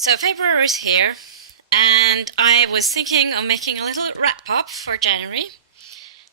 So February is here, and I was thinking of making a little wrap-up for January,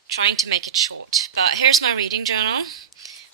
trying to make it short. But here's my reading journal,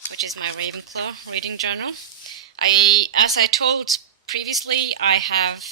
which is my Ravenclaw reading journal. As I told previously, I have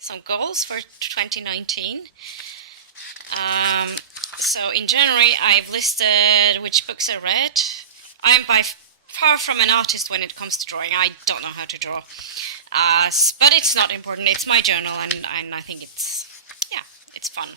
some goals for 2019. So in January, I've listed which books I read. I'm by far from an artist when it comes to drawing. I don't know how to draw. But it's not important. It's my journal, and I think it's fun.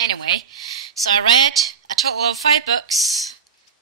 Anyway, so I read a total of 5 books,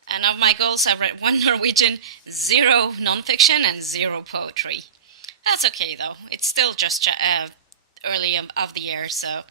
and of my goals, I read 1 Norwegian, 0 non-fiction, and 0 poetry. That's okay, though. It's still just early of the year, so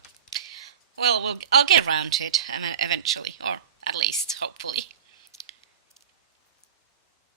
I'll get around to it eventually, or at least, hopefully.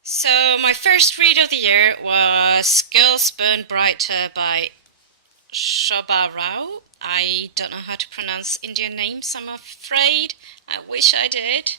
So my first read of the year was Girls Burn Brighter by Shobha. I don't know how to pronounce Indian names, I'm afraid. I wish I did.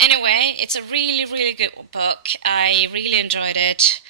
Anyway, it's a really, really good book. I really enjoyed it.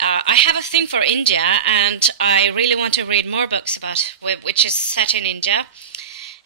I have a thing for India, and I really want to read more books about which is set in India.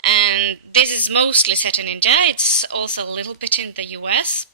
And this is mostly set in India. It's also a little bit in the US.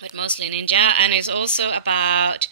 But mostly in India, and it's also about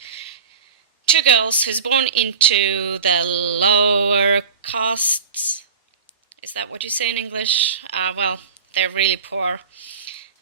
2 girls who's born into the lower castes. Is that what you say in English? Well, they're really poor,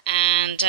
and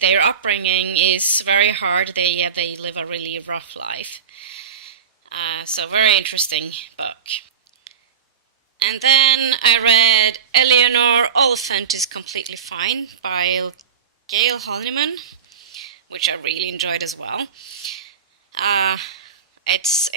their upbringing is very hard. They live a really rough life. So very interesting book. And then I read Eleanor, Oliphant is Completely Fine by Gail, Honeyman, which I really enjoyed as well. It's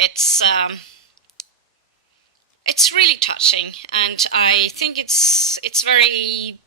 really touching, and I think it's very.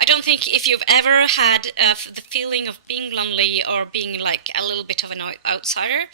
I don't think if you've ever had the feeling of being lonely or being like a little bit of an outsider,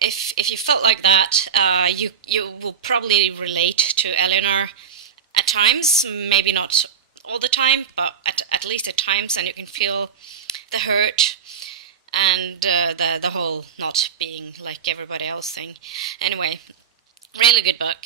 if you felt like that, you will probably relate to Eleanor at times, maybe not all the time, but at least at times, and you can feel the hurt and the whole not being like everybody else thing. Anyway, really good book.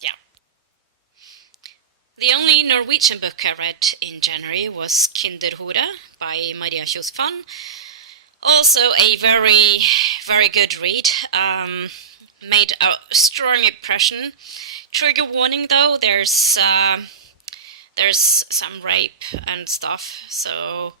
Yeah. The only Norwegian book I read in January was Kinderwhore by Kjos Fonn. Also a very, very good read. Made a strong impression. Trigger warning though, there's some rape and stuff, so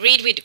read with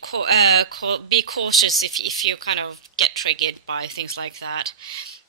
be cautious if you kind of get triggered by things like that.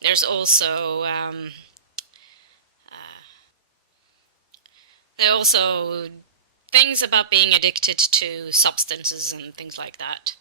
There's also things about being addicted to substances and things like that.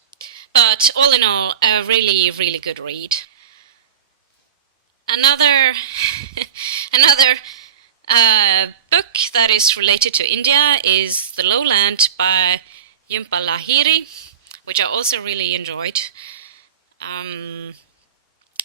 But all in all, a really, really good read. Another book that is related to India is The Lowland by Jhumpa Lahiri, which I also really enjoyed.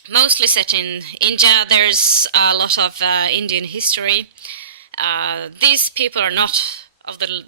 Mostly set in India. There's a lot of Indian history. These people are not of the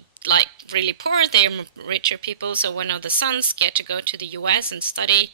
really poor. They're richer people. So one of the sons get to go to the US and study.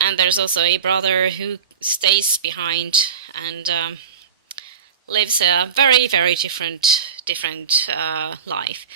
And there's also a brother who stays behind and lives a very, very different life.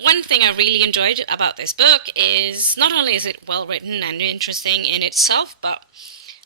One thing I really enjoyed about this book is not only is it well written and interesting in itself, but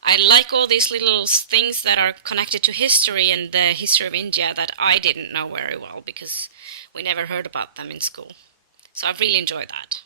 I like all these little things that are connected to history and the history of India that I didn't know very well because we never heard about them in school. So I really enjoyed that.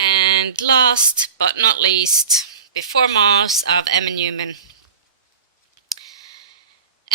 And last but not least, Before Mars of Emma Newman.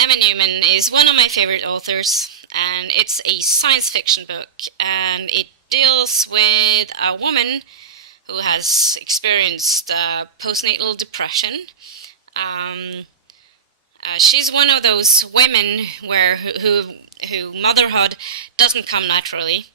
Emma Newman is one of my favorite authors, and it's a science fiction book, and it deals with a woman who has experienced postnatal depression. She's one of those women who motherhood doesn't come naturally.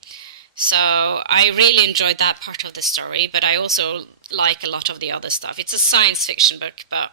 So I really enjoyed that part of the story, but I also like a lot of the other stuff. It's a science fiction book, but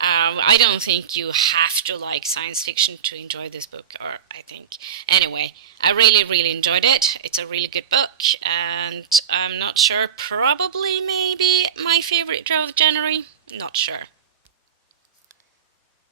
I don't think you have to like science fiction to enjoy this book, or I think. Anyway, I really, really enjoyed it. It's a really good book, and I'm not sure, probably maybe my favorite of January. Not sure.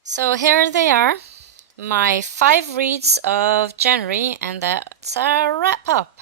So here they are, my 5 reads of January, and that's a wrap up.